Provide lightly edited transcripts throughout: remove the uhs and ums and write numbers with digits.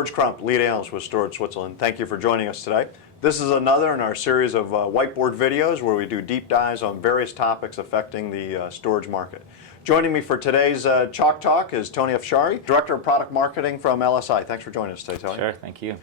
George Crump, lead analyst with Storage Switzerland. Thank you for joining us today. This is another in our series of whiteboard videos where we do deep dives on various topics affecting the storage market. Joining me for today's Chalk Talk is Tony Afshari, Director of Product Marketing from LSI. Thanks for joining us today, Tony. Sure, thank you.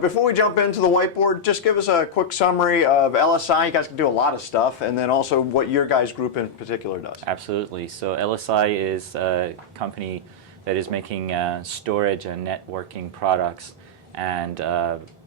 Before we jump into the whiteboard, just give us a quick summary of LSI. You guys can do a lot of stuff, and then also what your guys' group in particular does. Absolutely. So LSI is a company that is making storage and networking products, and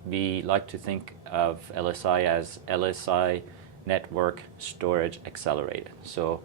we like to think of LSI as LSI Network Storage Accelerated. So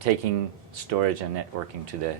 taking storage and networking to the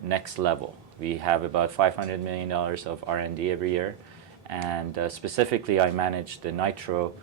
next level. We have about $500 million of R&D every year, and specifically I manage the Nytro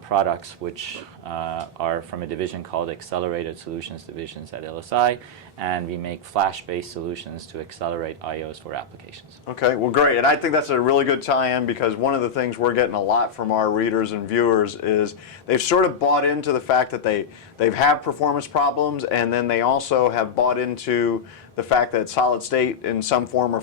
products, which are from a division called Accelerated Solutions Divisions at LSI, and we make flash-based solutions to accelerate IOs for applications. Okay, well great, and I think that's a really good tie-in because one of the things we're getting a lot from our readers and viewers is they've sort of bought into the fact that they've had performance problems, and then they also have bought into the fact that solid state in some form or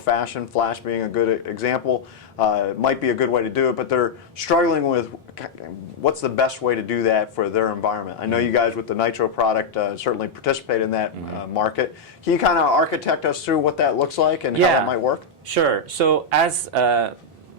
fashion, flash being a good example, might be a good way to do it, but they're struggling with what's the best way to do that for their environment. I know you guys with the Nytro product certainly participate in that market. Can you kind of architect us through what that looks like and how that might work? Sure. So as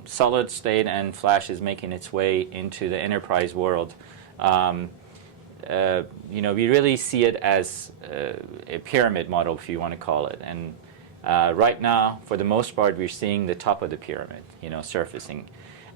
solid state and flash is making its way into the enterprise world, we really see it as a pyramid model, if you want to call it. And right now, for the most part, we're seeing the top of the pyramid, surfacing.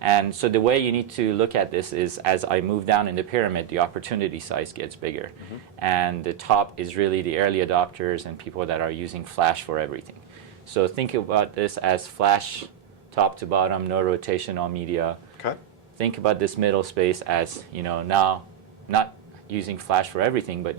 And so the way you need to look at this is, as I move down in the pyramid, the opportunity size gets bigger. And the top is really the early adopters and people that are using flash for everything. So think about this as flash top to bottom, no rotation, all media. Okay. Think about this middle space as, now not using flash for everything, but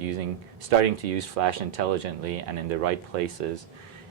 starting to use flash intelligently and in the right places.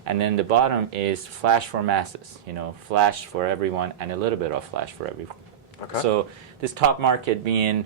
And then the bottom is flash for masses, flash for everyone and a little bit of flash for everyone. Okay. So this top market being,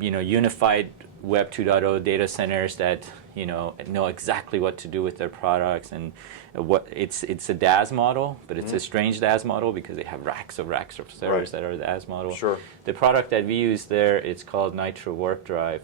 unified Web 2.0 data centers that, know exactly what to do with their products, and it's a DAS model, but it's a strange DAS model because they have racks of servers that are the DAS model. Sure. The product that we use there, it's called Nytro WarpDrive,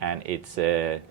and it's a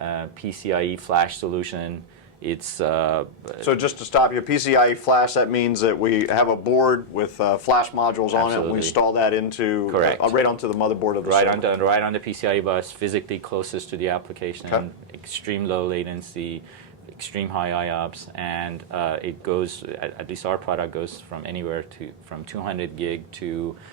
PCIe flash solution. It's so just to stop you, PCIe flash, that means that we have a board with flash modules on it, and we install that into right onto the motherboard of the server. Right on the PCIe bus, physically closest to the application. Okay. Extreme low latency, extreme high IOPS, and it goes, at least our product goes from anywhere from 200 gig to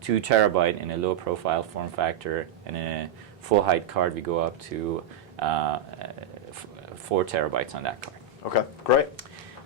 2 terabyte in a low profile form factor, and in a full height card we go up to 4 terabytes on that card. Okay, great.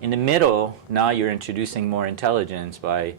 In the middle, now you're introducing more intelligence by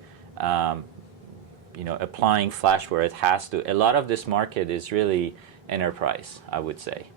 applying flash where it has to. A lot of this market is really enterprise, I would say.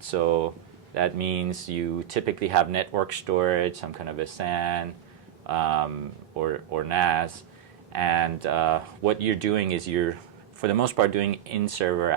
So that means you typically have network storage, some kind of a SAN or NAS, and what you're doing is you're, for the most part, doing in-server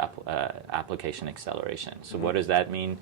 application acceleration. So what does that mean?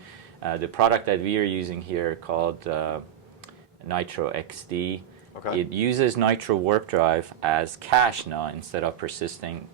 The product that we are using here called Nytro XD, it uses Nytro WarpDrive as cache now instead of persistent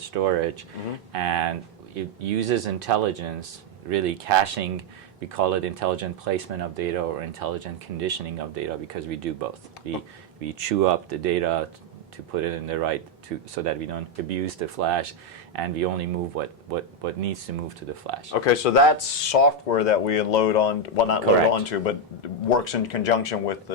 storage, and it uses intelligence, really caching. We call it intelligent placement of data or intelligent conditioning of data because we do both. We chew up the data to put it in the right, so that we don't abuse the flash, and we only move what needs to move to the flash. Okay, so that's software that we load on, well, not Correct. load onto, but works in conjunction with the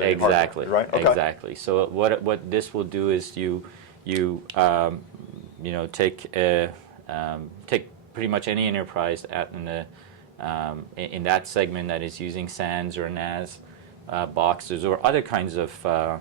exactly hardware, right? Okay. Exactly. So what this will do is you take pretty much any enterprise in that segment that is using SANs or NAS boxes or other kinds of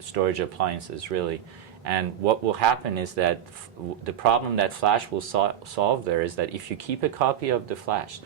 storage appliances, really. And what will happen is that the problem that flash will solve there is that if you keep a copy of the flash,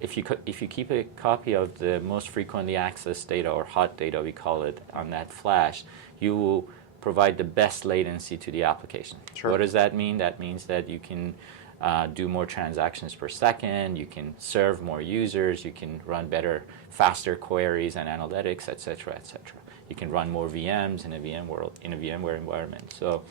if you keep a copy of the most frequently accessed data, or hot data we call it, on that flash, you will provide the best latency to the application. Sure. What does that mean? That means that you can do more transactions per second, you can serve more users, you can run better, faster queries and analytics, etc., etc. You can run more VMs in a VMware environment. So,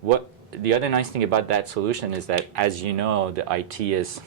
what the other nice thing about that solution is that, as you know, the IT is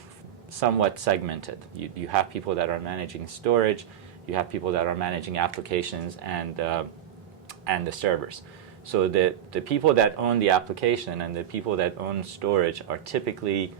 somewhat segmented. You have people that are managing storage, you have people that are managing applications and the servers. So the people that own the application and the people that own storage are typically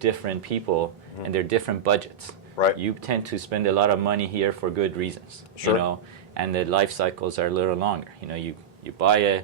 different people, and they're different budgets. Right. You tend to spend a lot of money here for good reasons. Sure. You know, and the life cycles are a little longer. You know, you buy a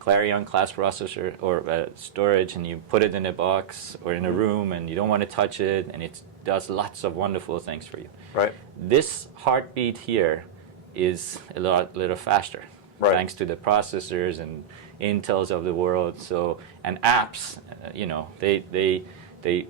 Clarion class processor or storage, and you put it in a box or in a room, and you don't want to touch it, and it does lots of wonderful things for you. Right. This heartbeat here is a little faster, right, thanks to the processors and Intels of the world. So, and apps, you know, they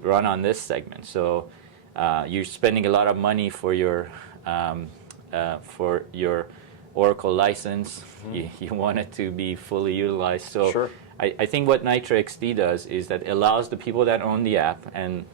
run on this segment. So you're spending a lot of money for your Oracle license. You want it to be fully utilized. So sure. I think what Nytro XD does is that it allows the people that own the app and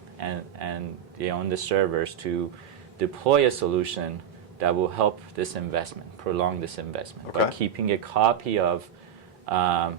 they own the servers to deploy a solution that will help this investment, prolong this investment, by keeping a copy of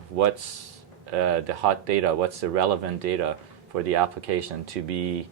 what's the hot data, what's the relevant data for the application to be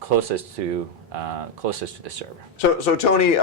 closest to the server. So Tony,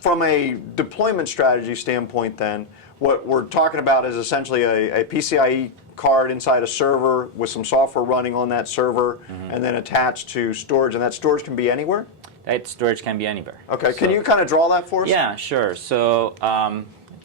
from a deployment strategy standpoint, then, what we're talking about is essentially a PCIe card inside a server with some software running on that server, and then attached to storage, and that storage can be anywhere? That storage can be anywhere. Okay, can you kind of draw that for us? Yeah, sure. So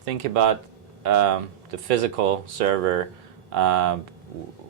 think about the physical server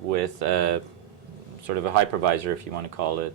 with sort of a hypervisor, if you want to call it,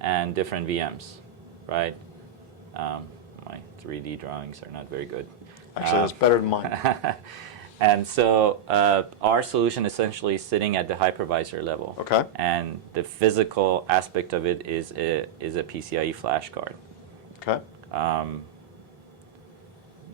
and different VMs, right? My 3D drawings are not very good. Actually, that's better than mine. And so our solution essentially is sitting at the hypervisor level. Okay. And the physical aspect of it is a PCIe flash card. Okay.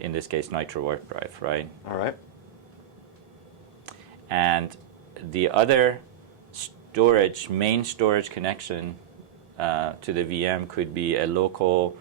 In this case, Nytro WarpDrive, right? All right. And the other main storage connection to the VM could be a local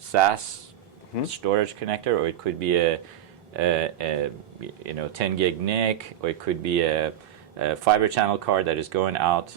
SAS storage connector, or it could be a 10 gig NIC, or it could be a fiber channel card that is going out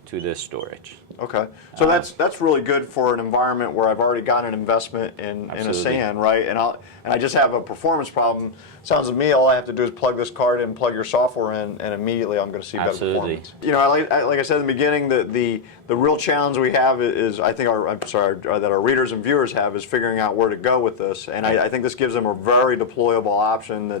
to the storage. Okay, so that's really good for an environment where I've already got an investment in a SAN, right? And I just have a performance problem. Sounds to me all I have to do is plug this card in, plug your software in, and immediately I'm going to see better performance. You know, like I said in the beginning, the real challenge we have is, I think that our readers and viewers have, is figuring out where to go with this. And I think this gives them a very deployable option that,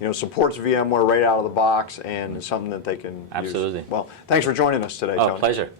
you know, supports VMware right out of the box and is something that they can use. Well, thanks for joining us today, Tony. Pleasure.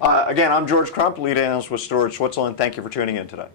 Again, I'm George Crump, lead analyst with Storage Switzerland. Thank you for tuning in today.